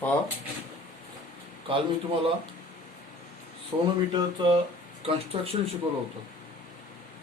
पहा, काल मी तुम्हाला सोनोमीटरचं कन्स्ट्रक्शन शिकवलं होतं.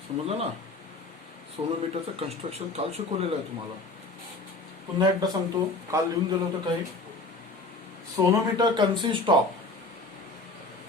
समजलं ना? सोनोमीटरचं कन्स्ट्रक्शन काल शिकवलेलं आहे तुम्हाला. पुन्हा एकदा सांगतो, काल लिहून दिलं होतं काही. सोनोमीटर कन्सिस्ट ऑफ,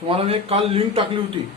तुम्हाला मी काल लिंक टाकली होती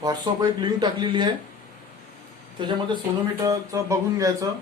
व्हॉट्सअप, एक लिंक टाकलेली आहे. त्याच्यामध्ये सोनोमीटरचं बघून घ्यायचं.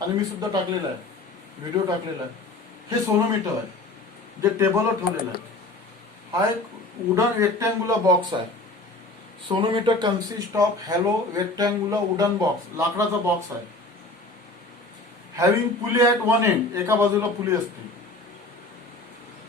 आणि मी सुद्धा टाकलेला आहे, व्हिडिओ टाकलेला आहे. हे सोनोमीटर आहे जे टेबलवर ठेवलेलं आहे. हा एक वुडन रेक्टँग्युलर बॉक्स आहे. Sonometer consist of hello rectangular wooden box, लाकडाचा बॉक्स आहे. Having pulley at one end, एका बाजूला पुली असते.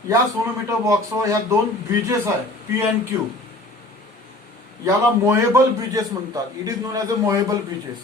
या सोनोमीटर बॉक्सवर ह्या दोन ब्रिजेस आहे, पी अँड क्यू. याला मोहेबल ब्रिजेस म्हणतात. It is known as a movable bridges.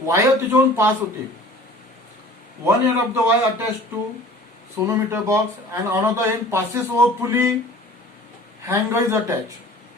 Wire तिच्यावरून पास होते. One end of the wire attach to sonometer box and another end passes over pulley. हँगर is attach,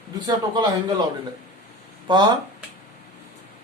दुसऱ्या टोकाला हँगर लावलेला आहे. पहा,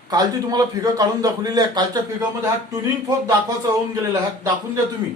कालची तुम्हाला फिगर काढून दाखवलेली आहे. कालच्या फिगरमध्ये हा ट्युनिंग फोर्क दाखवायचा होऊन गेलेला आहे. दाखवून द्या तुम्ही.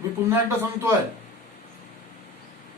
मी पुन्हा एकदा सांगतोय,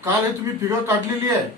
काल हे तुम्ही फिगर काढलेली आहे.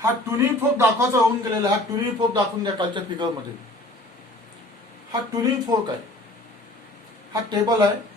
हा ट्युनिंग फोर्क दाखवायचा होऊन गेलेला आहे. हा ट्युनिंग फोर्क दाखवून द्या कालच्या फिगरमध्ये. हा ट्युनिंग फोर्क आहे. हा टेबल आहे.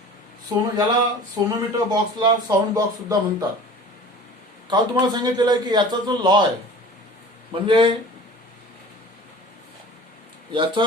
याला सोनोमीटर बॉक्सला साऊंड बॉक्स सुद्धा म्हणतात. काल तुम्हाला सांगितलेलं आहे की याचा जो लॉ आहे, म्हणजे याचा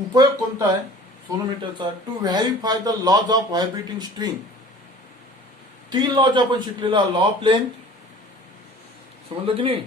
उपयोग कोणता आहे सोनोमीटरचा, to verify the laws of vibrating string. 3 laws आपण शिकलेला. लॉ ऑफ लेंथ, समजलं की नाही?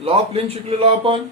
लॉ ऑफ लेंथ शिकलेलो आपण.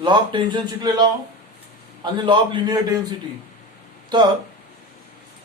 लॉ ऑफ टेन्शन शिकलेलो आणि लॉ ऑफ लिनियर डेन्सिटी. तर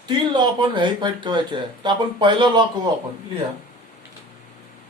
3 लॉ आपण व्हॅरिफाईड करायचे आहे. तर आपण पहिला लॉ करू. आपण लिहा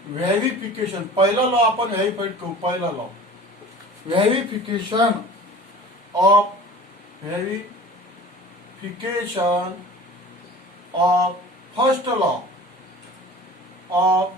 व्हॅरिफिकेशन. पहिला लॉ आपण व्हॅरिफाईड करू. पहिला law verification of first law of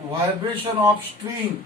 vibration of string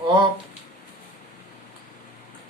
of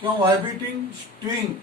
किंवा व्हायब्रेटिंग स्ट्रिंग.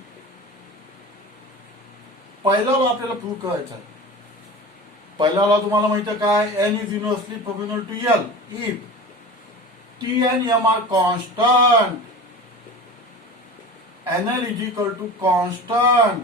पहिला लॉ आपल्याला प्रूव्ह करायचा आहे. पहिला लॉ तुम्हाला माहिती आहे काय? N is universally proportional to L if T and M are constant. NL is equal to constant.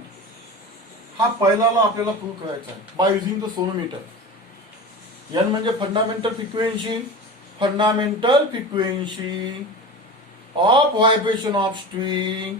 हा पहिला लॉ आपल्याला प्रूव्ह करायचा आहे by using the sonometer. N म्हणजे fundamental frequency. Fundamental frequency of vibration of string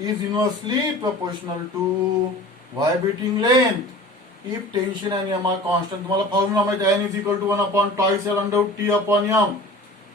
is inversely proportional to vibrating length if tension आणि M are constant. तुम्हाला formula माहिती आहे, N is equal to 1/2 L under T upon M.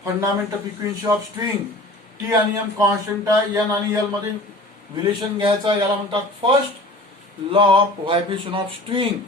Fundamental frequency of string. T आणि M constant आहे. N आणि L मध्ये relation घ्यायचा. याला म्हणतात first law of vibration of string.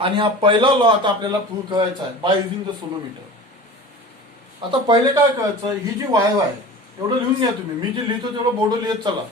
आणि हा पहिला लॉ आता आपल्याला प्रूव्ह करायचा आहे बाय युझिंग द सोनोमीटर. आता पहिले काय करायचं, ही जी वायर आहे एवढं लिहून घ्या तुम्ही. मी जे लिहितो तेवढं बोर्ड लिहित चला,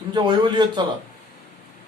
तुमच्या वहीवर लिहित चला.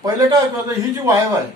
पहिले काय करायचं, ही जी वायर आहे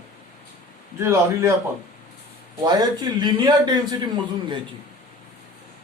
जी लावलेली आपण, वायरची लिनियर डेन्सिटी मोजून घ्यायची.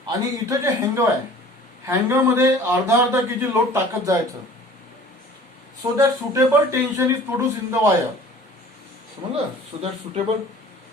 आणि इथं जे हँगर आहे, हँगरमध्ये अर्धा केजी लोड टाकत जायचं. So that suitable tension is produce in the wire. समजलं? सो दॅट सुटेबल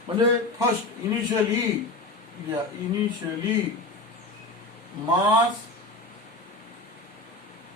म्हणजे first initially mass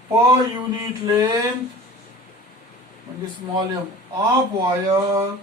per unit length म्हणजे small M of wire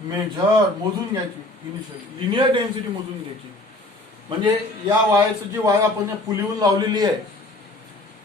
measure मोजून घ्यायची. इनिशियली लिनियर डेन्सिटी मोजून घ्यायची. म्हणजे या वायरचं जी वायर आपण या पुलीहून लावलेली आहे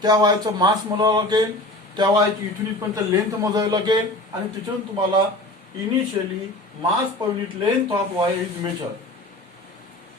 त्या वायरचं मास मोजावं लागेल. त्या वायरची इथून इथपर्यंत लेंथ मोजावी लागेल. आणि तिथून तुम्हाला initially mass per unit length of wire is measure.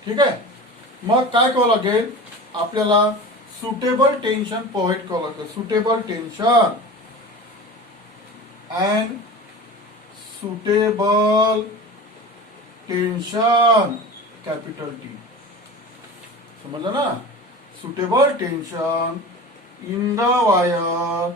ठीक आहे. मग काय करावं लागेल आपल्याला, सुटेबल टेन्शन प्रोव्हाइड करावं लागेल. Suitable tension and suitable tension capital T. समजलं ना? Suitable tension in the wire.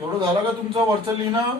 एवढं झालं का तुमचं वरचं लिहिणं?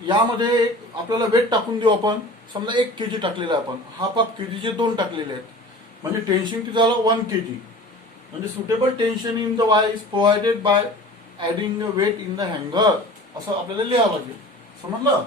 यामध्ये आपल्याला वेट टाकून देऊ आपण. समजा 1 kg टाकलेला आहे आपण, हाफ केजीचे 2 टाकलेले आहेत, म्हणजे टेन्शन किती झालं 1 kg. म्हणजे suitable tension in the wire is provided by adding the weight in the हँगर, असं आपल्याला लिहावं लागेल. समजलं?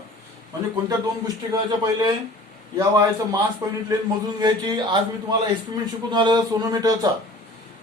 म्हणजे कोणत्या 2 गोष्टी करायच्या? पहिले या वायचं मास पर युनिट लेंथ मोजून घ्यायची. आज मी तुम्हाला एस्टिमेट शिकून आलेला सोनोमीटरचा,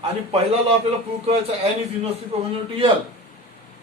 आणि पहिल्याला आपल्याला प्रूव्ह करायचं N is university proportional to L.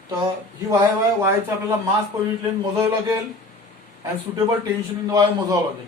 तर ही वायचं आपल्याला मास पर युनिट लेंथ मोजावी लागेल आणि suitable tension in the wire मोजावं लागेल.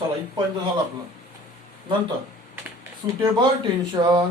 चला इथपर्यंत झालं आपलं. नंतर suitable tension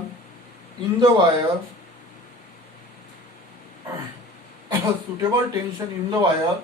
in the wire, suitable tension in the wire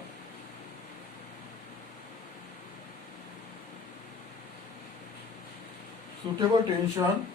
suitable tension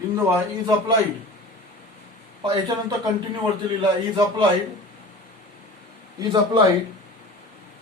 in the wire is applied. याच्यानंतर कंटिन्यू वरती लिहिला is applied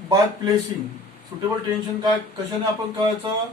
by placing. Suitable tension काय कशाने आपण करायचं?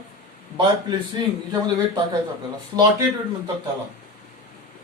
By placing. याच्यामध्ये वेट टाकायचं आपल्याला. स्लॉटेड वेट म्हणतात त्याला,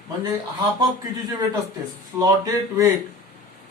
म्हणजे हाफ केजीचे वेट असते. स्लॉटेड वेट,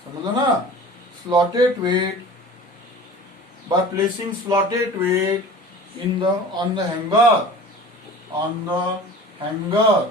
समजलं ना? Slotted weight by placing slotted weight in the on the हँगर, ऑन द हँगर.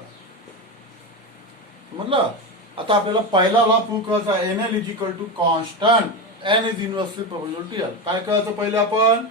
समजलं? आता आपल्याला पहिला लॉ प्रूव्ह करायचा, N L is equal to constant, N is universal proportional to L. काय करायचं? पहिले आपण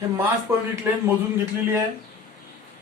हे मास पर युनिट लेंथ मोजून घेतलेली आहे.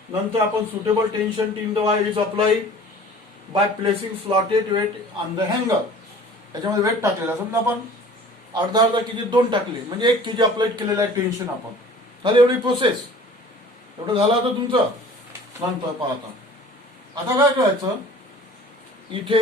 नंतर आपण suitable tension in the wire is applied by placing slotted weight on the हँगर. याच्यामध्ये वेट टाकलेला, समजा आपण अर्धा केजी 2 टाकले, म्हणजे 1 kg अप्लाइड केलेलं आहे टेन्शन आपण. झाली एवढी प्रोसेस. एवढं झालं आता तुमचं. नंतर पाहता आता काय करायचं? इथे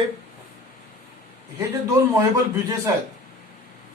हे जे 2 मोहेबल ब्रिजेस आहेत,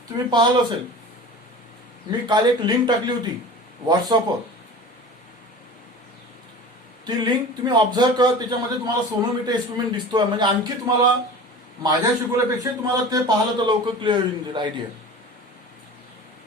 तुम्ही पाहिलं असेल, मी काल एक लिंक टाकली होती व्हॉट्सअपवर. ती लिंक तुम्ही ऑब्झर्व करा. त्याच्यामध्ये तुम्हाला सोनोमीटर इन्स्ट्रुमेंट दिसतोय. म्हणजे आणखी तुम्हाला माझ्या शिकवल्यापेक्षा तुम्हाला ते पाहिलं तर लवकर क्लिअर होईल आयडिया.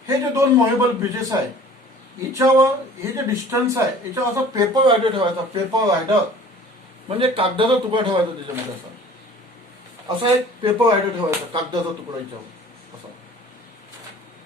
हे जे 2 मोहेबल ब्रिजेस आहे, याच्यावर हे जे डिस्टन्स आहे, याच्यावर असा पेपर वायडर ठेवायचा. पेपर वायडर म्हणजे कागदाचा तुकडा ठेवायचा त्याच्यामध्ये. असा एक पेपर वायडर ठेवायचा, कागदाचा तुकडा याच्यावर असा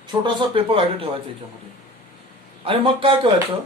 छोटासा पेपर वायडर ठेवायचा याच्यामध्ये. आणि मग काय करायचं?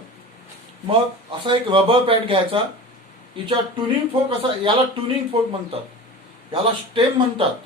मग असा एक रबर पॅड घ्यायचा. याच्या ट्युनिंग फोर्क, असा याला ट्युनिंग फोर्क म्हणतात, याला स्टेम म्हणतात,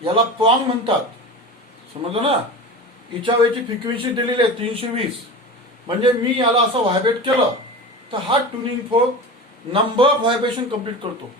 याला प्रॉंग म्हणतात. समजलं ना? याच्या वेळची फ्रिक्वेन्सी दिलेली आहे 320. म्हणजे मी याला असं व्हायब्रेट केलं तर हा tuning fork number of vibration complete करतो.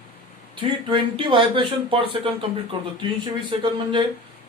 320 व्हायब्रेशन पर सेकंड कंप्लीट करतो. 320 सेकंड म्हणजे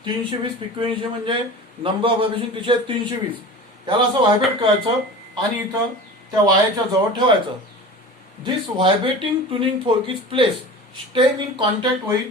320 फ्रिक्वेन्सी म्हणजे नंबर ऑफ व्हायब्रेशन तिचे 320. याला असं व्हायब्रेट करायचं आणि इथं त्या वायरच्या जवळ ठेवायचं. This vibrating tuning fork is place stem in contact with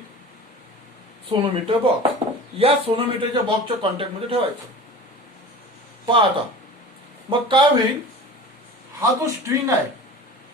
sonometer box. या सोनोमीटरच्या बॉक्सच्या कॉन्टॅक्ट मध्ये ठेवायचं. पहा आता मग काय होईल? हा जो स्ट्रिंग आहे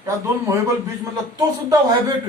या 2 मोहेबल ब्रिज मधला, तो सुद्धा व्हायब्रेट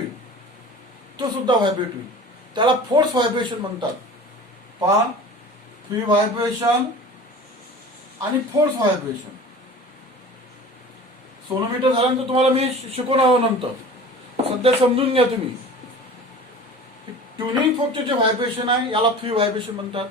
होईल. त्याला फोर्स व्हायब्रेशन म्हणतात. पहा, फ्री व्हायब्रेशन आणि फोर्स व्हायब्रेशन. सोनोमीटर झाल्यानंतर तुम्हाला मी शिकवणार नंतर. सध्या समजून घ्या तुम्ही. ट्युनिंग फोर्कचे जे व्हायब्रेशन आहे याला फ्री व्हायब्रेशन म्हणतात.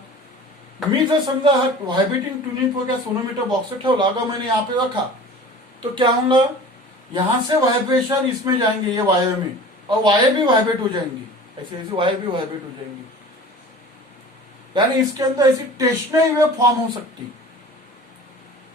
मी जर समजा हा वाइब्रेटिंग ट्यूनिंग फोर्क या सोनोमीटर बॉक्स से ठेवला, अगर मैंने यहाँ पे रखा तो क्या होगा? यहाँ से वाइब्रेशन इसमें जाएंगे, ये वायर में, और वायर भी वाइब्रेट हो जाएंगी. ऐसे ऐसे वायर भी वाइब्रेट हो जाएंगी. यानी इसके अंदर ऐसी टेशनरी वेव फॉर्म हो सकती.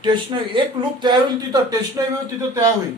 टेशनरी एक लूप तयार होईल तिथं, टेशनरी वेव तिथं तयार होईल.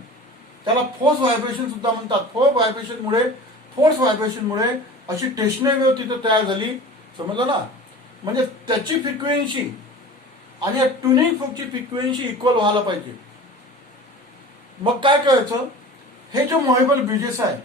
त्याला फोर्स व्हायब्रेशन सुद्धा म्हणतात. फोर्स व्हायब्रेशन मुळे अशी टेशनरी वेव तिथं तयार झाली. समजलं ना? म्हणजे त्याची फ्रिक्वेन्सी आणि या ट्युनिंग फोर्कची फ्रिक्वेन्सी इक्वल व्हायला पाहिजे. मग काय करायचं? हे जे मोहेबल ब्रिजेस आहे,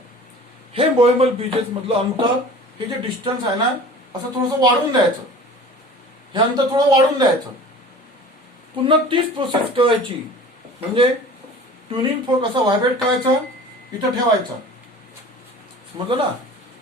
हे मोहेबल ब्रिजेस मधलं अंतर, हे जे डिस्टन्स आहे ना, असं थोडंसं वाढवून द्यायचं. हे अंतर थोडं वाढवून द्यायचं. पुन्हा तीच प्रोसेस करायची. म्हणजे ट्युनिंग फोर्क असा व्हायब्रेट करायचा, इथं ठेवायचा. समजलं ना?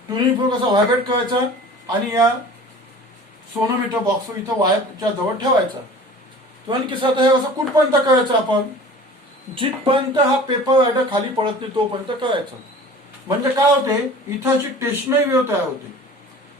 ट्युनिंग फोर्क असा व्हायब्रेट करायचा आणि या सोनोमीटर बॉक्स इथं वायरच्या जवळ ठेवायचा. तो आणखी साधा हे असं कुठपर्यंत करायचं आपण? जिथपर्यंत हा पेपर वायडर खाली पडत नाही तोपर्यंत करायचं. म्हणजे काय होते? इथं अशी टेशनरी वेव तयार होते.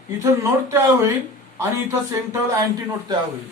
इथं नोड तयार होईल आणि इथं सेंट्रल अँटीनोड तयार होईल.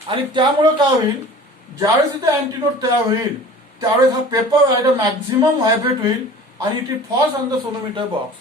आणि त्यामुळे काय होईल, ज्यावेळेस इथे अँटीनोड तयार होईल त्यावेळेस हा पेपर रायडर मॅक्झिमम व्हायब्रेट होईल आणि it falls on the sonometer box.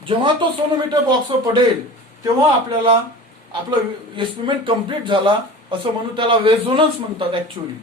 जेव्हा तो सोनोमीटर बॉक्सवर पडेल तेव्हा आपल्याला आपलं एक्सपेरिमेंट कम्प्लीट झाला असं म्हणून त्याला रेझोनन्स म्हणतात. ऍक्च्युअली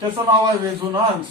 त्याचं नाव आहे रेझोनन्स.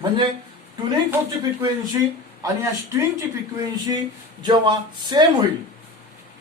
म्हणजे ट्युनिंग फोर्कची फ्रिक्वेन्सी आणि या स्ट्रिंगची फ्रिक्वेन्सी जेव्हा सेम होईल,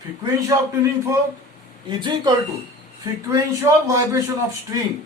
frequency of tuning fork is equal to frequency of vibration of string,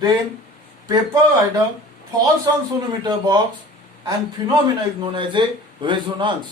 then paper rider falls on sonometer box and phenomena is known as a resonance.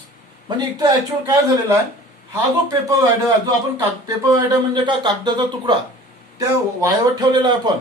म्हणजे इथं actual काय झालेला आहे, हा जो पेपर रायडर आहे, जो आपण पेपर रायडर म्हणजे काय, कागदाचा तुकडा त्या वायरवर ठेवलेला आहे आपण,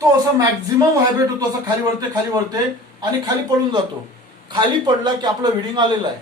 तो असा मॅक्झिमम व्हायब्रेट होतो, असं खाली वरते आणि खाली पडून जातो. खाली पडला की आपलं रिडिंग आलेलं आहे.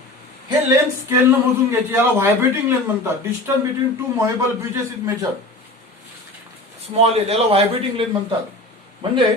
हे लेंथ स्केलनं मोजून घ्यायची, याला व्हायब्रेटिंग लेंथ म्हणतात. Distance between two movable bridges is measure, small L, याला व्हायब्रेटिंग लेंथ म्हणतात. म्हणजे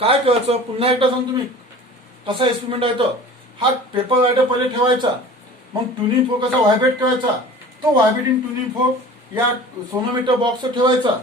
काय करायचं, पुन्हा एकदा सांगतो मी कसा एक्सपेरिमेंट आहे. तर हा पेपर रायडर पहिले ठेवायचा, मग ट्युनिंग फोर्क असा व्हायब्रेट करायचा, तो व्हायब्रेटिंग ट्युनिंग फोर्क या सोनोमीटर बॉक्स ठेवायचा.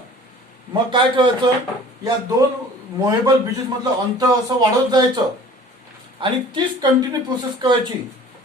मग काय करायचं, या दोन मोवेबल ब्रिजेस मधलं अंतर असं वाढत जायचं आणि तीच कंटिन्यू प्रोसेस करायची.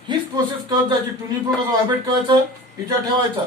हीच प्रोसेस करत जायची. ट्युनिंग फोर्क असं व्हायब्रेट करायचं, इथं ठेवायचा,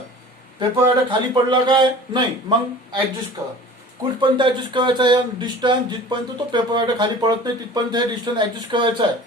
पेपर रायडर खाली पडला काय नाही, मग ऍडजस्ट करा. कुठपर्यंत ऍडजस्ट करायचा आहे, या डिस्टन्स जिथपर्यंत तो पेपर रायडर खाली पडत नाही तिथपर्यंत हे डिस्टन्स ऍडजस्ट करायचा आहे.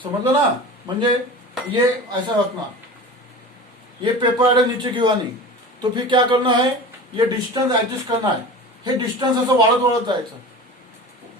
समजलं ना. म्हणजे ये ऐसा रखना, ये पेपर रायडर नीचे गिरा नहीं, तो फिर क्या करना है, ये डिस्टेंस एडजस्ट करना है. हे डिस्टेंस असं वाढत जायचं.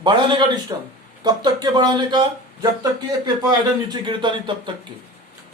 बढ़ाने का डिस्टेंस कब तक के बढ़ाने का, जब तक कि ये पेपर रायडर नीचे गिरता नहीं तब तक के.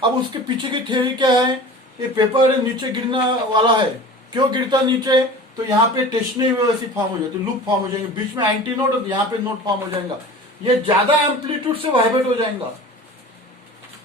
अब उसके पीछे की थ्योरी क्या है, ये पेपर रायडर नीचे गिरने वाला है, क्यों गिरता नीचे, तो यहाँ पे टेस्टनरी वैसी फॉर्म हो जाती, लूप फॉर्म हो जाएंगे, बीच में एंटी नोट और यहाँ पे नोट फॉर्म हो जाएगा. ये ज्यादा एम्पलीट्यूड से वाइब्रेट हो जाएगा.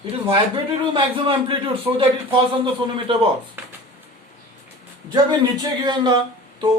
It is vibrated to maximum amplitude so that it falls on the sonometer box. जब ये नीचे गिरेगा तो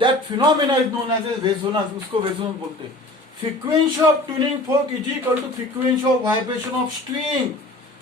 that phenomena is known as a resonance, उसको रेजोनेंस बोलते हैं. Frequency of tuning fork is equal to frequency of vibration of string.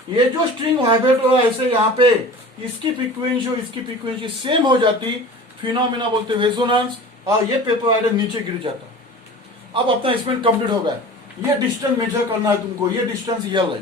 ये जो स्ट्रिंग वाइब्रेट हो रहा है ऐसे यहाँ पे, इसकी फ्रीक्वेंसी और इसकी फ्रीक्वेंसी सेम हो जाती, फिनोमेना बोलते हैं रेजोनेंस, और ये पेपर राइडर नीचे गिर जाता. अब अपना एक्सपेरिमेंट कंप्लीट हो गया. ये डिस्टेंस मेजर करना है तुमको, ये डिस्टेंस यल है.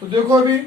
तो देखो अभी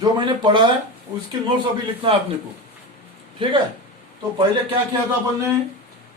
जो मैंने पढ़ा है उसकी नोट्स अभी लिखना है अपने को, ठीक है. तो पहले क्या किया था अपन ने,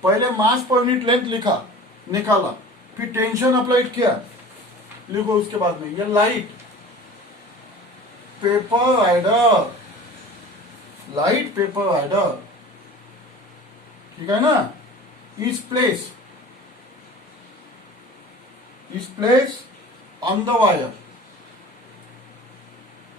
पहले मास पर यूनिट लेंथ लिखा, निकाला, फिर टेंशन अप्लाइड किया, लिखो उसके बाद में ये light paper rider, light paper rider, ठीक है ना, is place on the wire,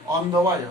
on the wire.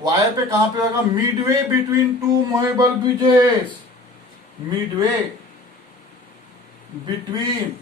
Wire पे कहां पे होगा, midway between two movable bridges, midway between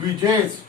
bridges.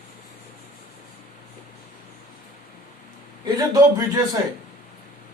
ये जो दो ब्रिजेस है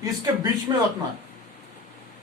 इसके बीच में रखना है.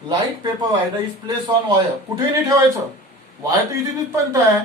Light paper rider is place on wire. कुठे नाही ठेवायचं, वायर तर इथे तिथपर्यंत आहे,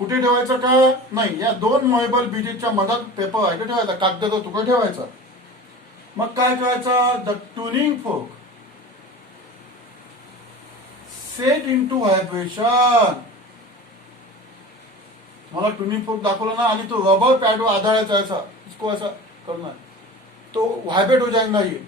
कुठे ठेवायचं का नाही, या दोन मूवेबल ब्रिजेसच्या मधात पेपर रायडर ठेवायचा, कागदाचा तुकडा ठेवायचा. मग काय करायचं, the tuning fork set into vibration. मला ट्युनिंग फोर्क दाखवला ना, आणि तो रबर पैड आधाराचा ऐसा, इसको ऐसा करना है तो वाइब्रेट हो जाएगा. ये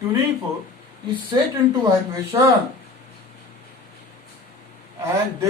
tuning fork is set into vibration and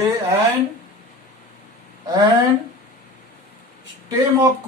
stem of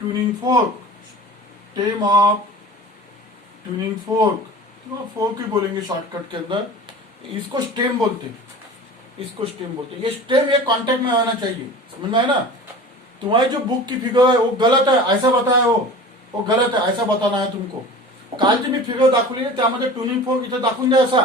tuning fork fork ही बोलेंगे शॉर्टकट के अंदर, इसको स्टेम बोलते, इसको स्टेम बोलते. ये स्टेम ये कांटेक्ट में आना चाहिए, समझ में आया ना. तुम्हारी जो बुक की फिगर है वो गलत है, ऐसा बताया वो गलत है, ऐसा बताना है तुमको. कालची मी फिगर दाखवली आहे त्यामध्ये ट्युनिंग फोर्क इथे दाखवून द्या असा,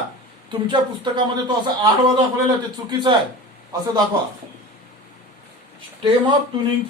तुमच्या पुस्तकामध्ये तो असा आडवा दाखवलेला आहे, ते चुकीचं आहे, असं दाखवा. Stem of tuning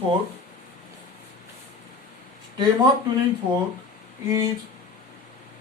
fork is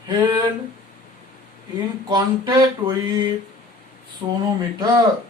held in contact with sonometer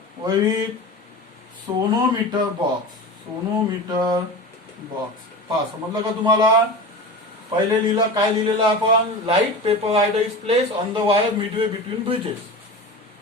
box. पहा, समजलं का तुम्हाला. पहिले लिहिलं काय लिहिलेलं आपण, light paper rider is place on the wire midway between bridges.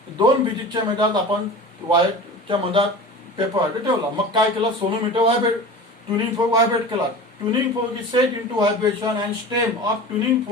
दोन ब्रिजेसच्या मधात आपण वायरच्या मधात पेपर रायडर ठेवला. मग काय केलं, sonometer vibrate, tuning fork vibrate केला. Tuning fork is set into vibration and stem of tuning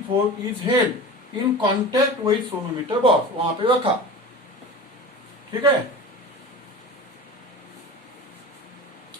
fork is held in contact with sonometer box, वहां पे रखा. ठीक है.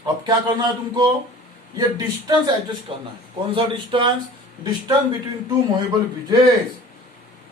अब क्या करना है तुमको, ये डिस्टेंस एडजस्ट करना है. कौन सा distance, distance between two movable bridges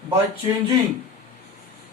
by changing,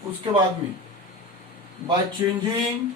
उसके बाद में by changing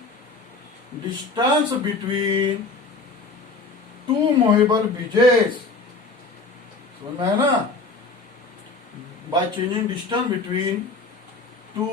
distance between two movable bridges. समझ में है ना, by changing distance between two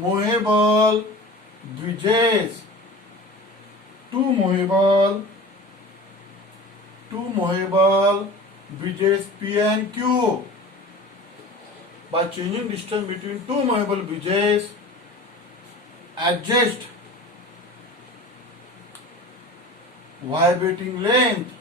movable bridges, two movable bridges P and Q. By changing distance between two movable bridges, adjust vibrating length.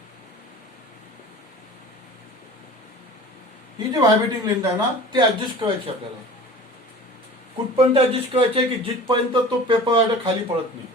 He G vibrating length आहे ना, ते adjust करायची आपल्याला. कुठपर्यंत ऍडजस्ट करायचे की जिथपर्यंत तो पेपर रायडर खाली पडत नाही.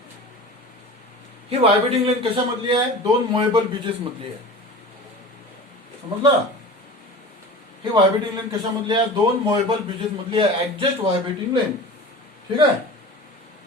ही व्हायब्रेटिंग लेंथ कशामधली आहे, दोन मूवेबल ब्रिजेस मधली आहे. समजलं, ही व्हायब्रेटिंग लेंथ कशामधली आहे, दोन मूवेबल ब्रिजेस मधली है. Adjust vibrating length. ठीक है.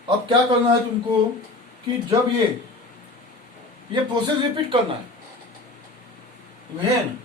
अब क्या करना है तुमको कि जब ये प्रोसेस रिपीट करना है. When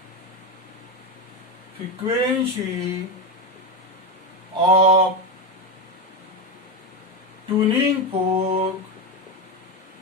frequency of tuning fork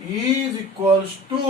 is equals to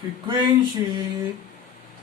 frequency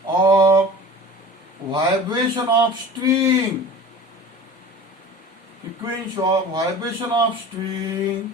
of vibration of string. Frequency of vibration of string.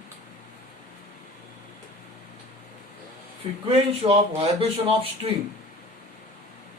Frequency of vibration of string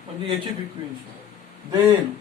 म्हणजे याची फ्रिक्वेन्सी. देन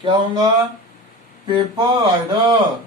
क्या होगा, paper rider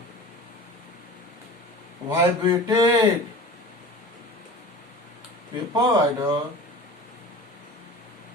vibrated, paper rider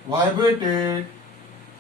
vibrated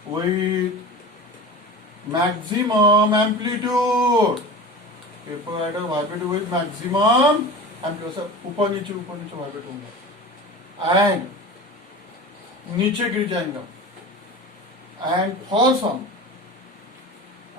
with maximum amplitude. Paper rider vibrated with maximum amplitude. ऊपर नीचे vibrate होगा end नीचे गिर जाएगा and fall some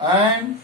and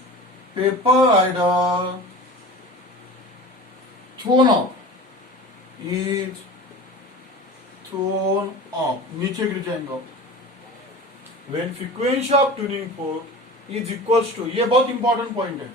paper rider thrown off, नीचे गिर जाएंगे. When frequency of tuning fork is equals to, ये बहुत इंपॉर्टेंट पॉइंट है,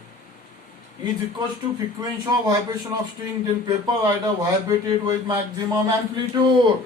is equals to frequency of vibration of string, then paper rider vibrated with maximum amplitude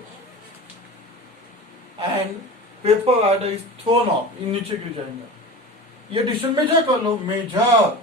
and paper rider is thrown off, ये नीचे गिर जाएंगे. ये distance measure कर लो, मेजर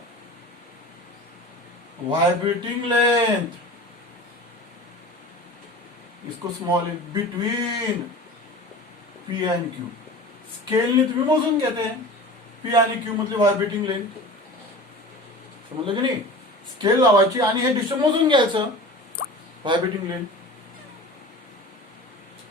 वाइब्रेटिंग लेंथ, इसको small between P and Q. स्केलने तुम्ही मोजून घेते, पी आणि क्यू मधली व्हायब्रेटिंग लेंथ. समजलं की नाही, स्केल लावायची आणि हे डिस्टन्स मोजून घ्यायचं, व्हायब्रेटिंग लेंथ.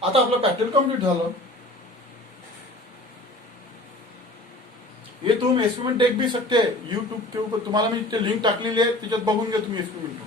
आता आपलं पॅटर्न कंप्लीट झालं. ये तुम एक्सपेरिमेंट देख भी सकते हैं यूट्यूब के ऊपर. तुम्हाला मी ते लिंक टाकलेली आहे, त्याच्यात बघून घ्या तुम्ही एक्सपेरिमेंट.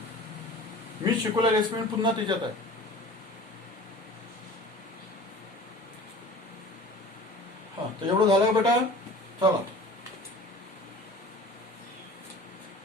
मी शिकवलेलं एक्सपेरिमेंट पुन्हा त्याच्यात आहे. हाँ तो एवढं झालं का बेटा. चला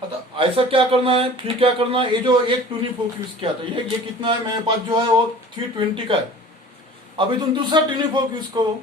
आता ऐसा क्या करना है, फिर क्या करना है. ये जो एक ट्यूनिंग फोर्क यूज किया था, ये कितना है मेरे पास जो है वो 320 का है. अभी तुम दूसरा ट्यूनिंग फोर्क यूज करो,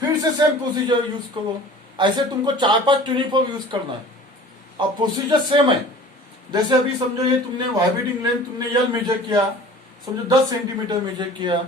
फिर से सेम प्रोसीजर यूज करो. ऐसे तुमको 4-5 ट्यूनिंग फोर्क यूज करना है. अब प्रोसीजर सेम है. जैसे अभी समझो ये तुमने वाइब्रेटिंग लेंथ तुमने यल मेजर किया, समझो 10 सेंटीमीटर मेजर किया,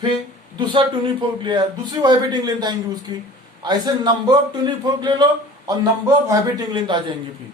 फिर दूसरा ट्यूनिंग फोर्क लिया, दूसरी वाइब्रेटिंग लेंथ आएंगी उसकी. ऐसे नंबर ऑफ ट्यूनिंग फोर्क ले लो और नंबर ऑफ वाइब्रेटिंग लेंथ आ जाएंगी फिर.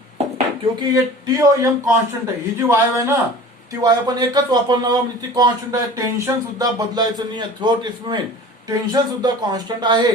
क्योंकि ये टी और एम कॉन्स्टंट आहे. ही जी वायर आहे ना, ती वायर पण एकच वापरणार, म्हणजे ती कॉन्स्टंट आहे. टेन्शन सुद्धा बदलायचं नाही आहे. थ्रोट एक्सपेरिमेंट टेन्शन सुद्धा कॉन्स्टंट आहे.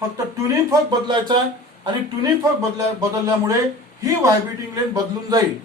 फक्त ट्यूनिंग फोर्क बदलायचा आहे आणि ट्यूनिंग फोर्क बदलल्यामुळे ही व्हायब्रेटिंग लेंथ बदलून जाईल.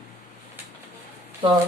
तर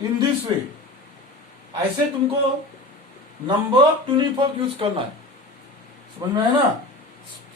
इन दिस वे ऐसे तुमको number of tuning fork use करना है. समझ में है ना.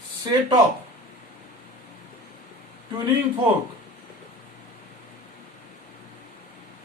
Set of tuning fork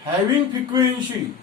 having frequency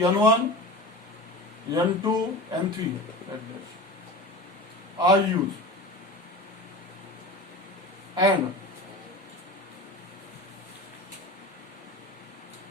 N1, N2, N3 are used, and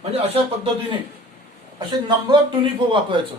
म्हणजे अशा पद्धतीने असे नंबर ऑफ ट्युनिंग फोर्क वापरायचं.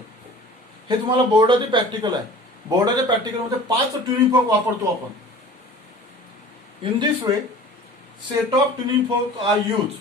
हे तुम्हाला बोर्डाचे प्रॅक्टिकल आहे. बोर्डाच्या प्रॅक्टिकल मध्ये 5 ट्युनिंग फोर्क वापरतो आपण. In this way set of tuning fork are use.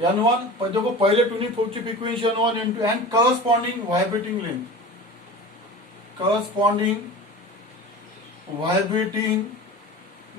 N1 देखो पहले ट्यूनिंग फोर्क की frequency N1, N2 and corresponding vibrating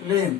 length.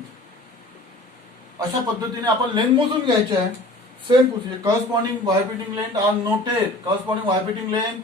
अशा पद्धतीने आपण लेंथ मोजून घ्यायची आहे. सेम पूछिए corresponding vibrating length are noted. Corresponding vibrating length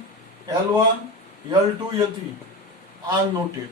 L1, L2, L3 are noted.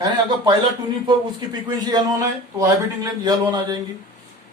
यानी अगर पहला ट्यूनिंग फोर्क उसकी फ्रीक्वेंसी N1 है तो वाइब्रेटिंग लेंथ L1 आ जाएंगी.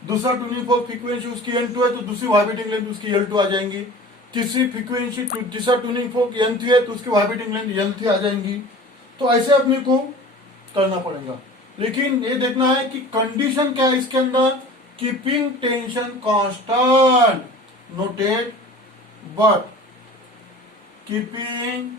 दूसरा ट्यूनिंग फोर्क फ्रीक्वेंसी उसकी N2 है तो दूसरी वाइब्रेटिंग लेंथ उसकी L2 आ जाएंगी. तीसरी फ्रीक्वेंसी तीसरा ट्यूनिंग फोर्क N3 है तो उसकी वाइब्रेटिंग लेंथ N3 आ जाएंगी. तो ऐसे अपने को करना पड़ेगा. लेकिन ये देखना है कि कंडीशन क्या है इसके अंदर. Keeping tension constant noted, but keeping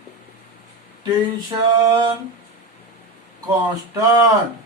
tension constant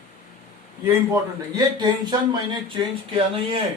ये इंपॉर्टेंट है. ये टेंशन मैंने चेंज किया नहीं है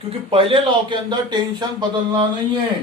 क्योंकि पहले लॉ के अंदर टेंशन बदलना नहीं है.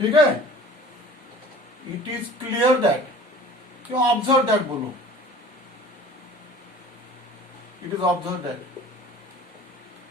ठीक है. It is clear that. क्यों ऑब्जर्व दैट बोलो. It is observe that.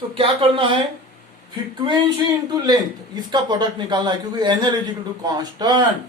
तो क्या करना है. फ्रीक्वेंसी इंटू लेंथ इसका प्रोडक्ट निकालना है क्योंकि NL is equal to constant.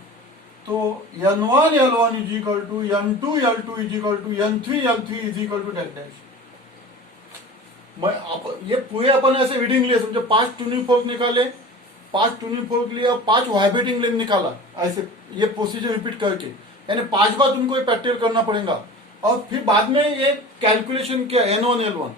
तो N1 L1 is equal to N2 L2 is equal to N3 L3 is equal to dash dash. ये पूरे अपन ऐसे रीडिंग लिए समझो. 5 ट्यूनिंग फोर्क निकाले, 5 ट्यूनिंग फोर्क लिया, 5 वाइब्रेटिंग लेंथ निकाला. ऐसे ये प्रोसीजर रिपीट करके यानी 5 बार तुमको ये प्रैक्टिकल करना पड़ेगा. और फिर बाद में ये कैलकुलेशन किया N1 L1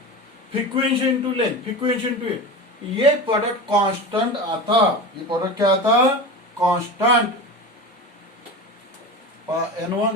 frequency into length, frequency into ये प्रोडक्ट कांस्टेंट आता. ये प्रोडक्ट क्या आता. Constant. N1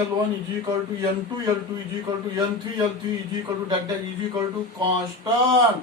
L1 is equal to N2 L2 is equal to N3 L3 is equal to that is equal to constant.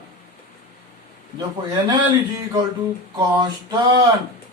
Therefore NL is equal to constant.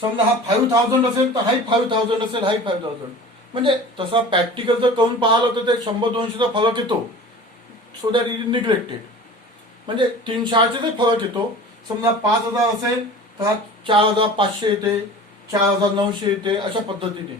समजा हा 5000 असेल तर हाही 5000 असेल, हाही 5000. म्हणजे तसा प्रॅक्टिकल जर करून पाहिलं तर ते 100-200चा फरक येतो. So that is neglected. म्हणजे 300चा फरक येतो. समजा 5000 असेल तर हा 4500 येते, 4900 येते. अशा पद्धतीने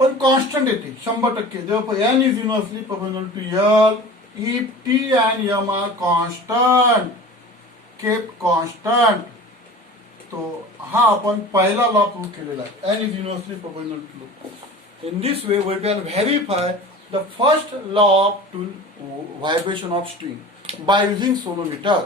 पण कॉन्स्टंट येते 100%. Therefore N is inversely proportional to L if T and M are constant, kept constant. तो हा आपण पहिला लॉ प्रूव्ह केलेला आहे. N is inversely proportional to. In this way we can verify the first law of vibration of string by using sonometer.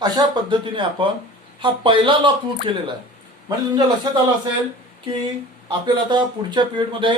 अशा पद्धतीने आपण हा पहिला लॉ प्रूव्ह केलेला आहे. म्हणजे तुमच्या लक्षात आलं असेल की आपल्याला आता पुढच्या पिरियड मध्ये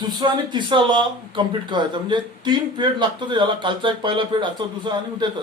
दुसरा आणि तिसरा लॉ कम्प्लीट करायचा. म्हणजे 3 पिरियड लागतात याला. कालचा एक पहिला पिरियड, आजचा दुसरा आणि उद्याचा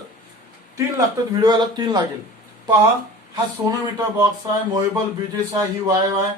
3 लागतात. व्हिडिओला 3 लागेल. पहा हा सोनोमीटर बॉक्स आहे, मोएबल ब्रिजेस आहे, ही वायर आहे,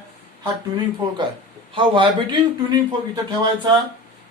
हा ट्युनिंग फोर्क आहे. हा व्हायब्रेटिंग ट्युनिंग फोर्क इथे ठेवायचा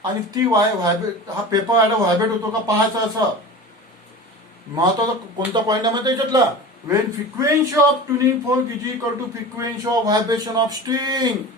आणि ती वायर व्हायब्रेट, हा पेपर आहे व्हायब्रेट होतो का पाहायचा. असं महत्वाचा कोणता पॉईंट आहे माहिती याच्यातला. when frequency of tuning fork is equal to frequency of vibration of string,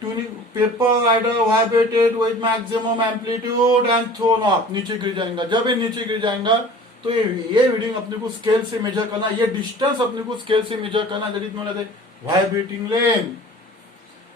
tuning paper either vibrated with maximum amplitude and thrown off, नीचे गिर जाएगा. जब ये नीचे गिर जाएगा तो ये रीडिंग अपने को स्केल से मेजर करना, ये डिस्टेंस अपने को स्केल से मेजर करना. That is known as vibrating length.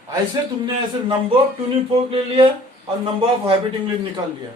ऐसे तुमने ऐसे नंबर ऑफ ट्यूनिंग फोर्क ले लिया और नंबर ऑफ वाइब्रेटिंग लेंथ निकाल लिया.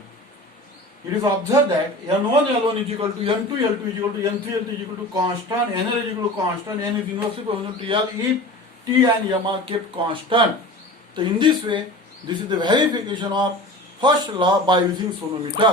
It is observed that N1 L1 is equal to N2 L2 is equal to N3 L3 is equal to constant, NL is equal to constant, N is inversely proportional to L if T and M are kept constant. So in this way, this is the verification of first law by using sonometer.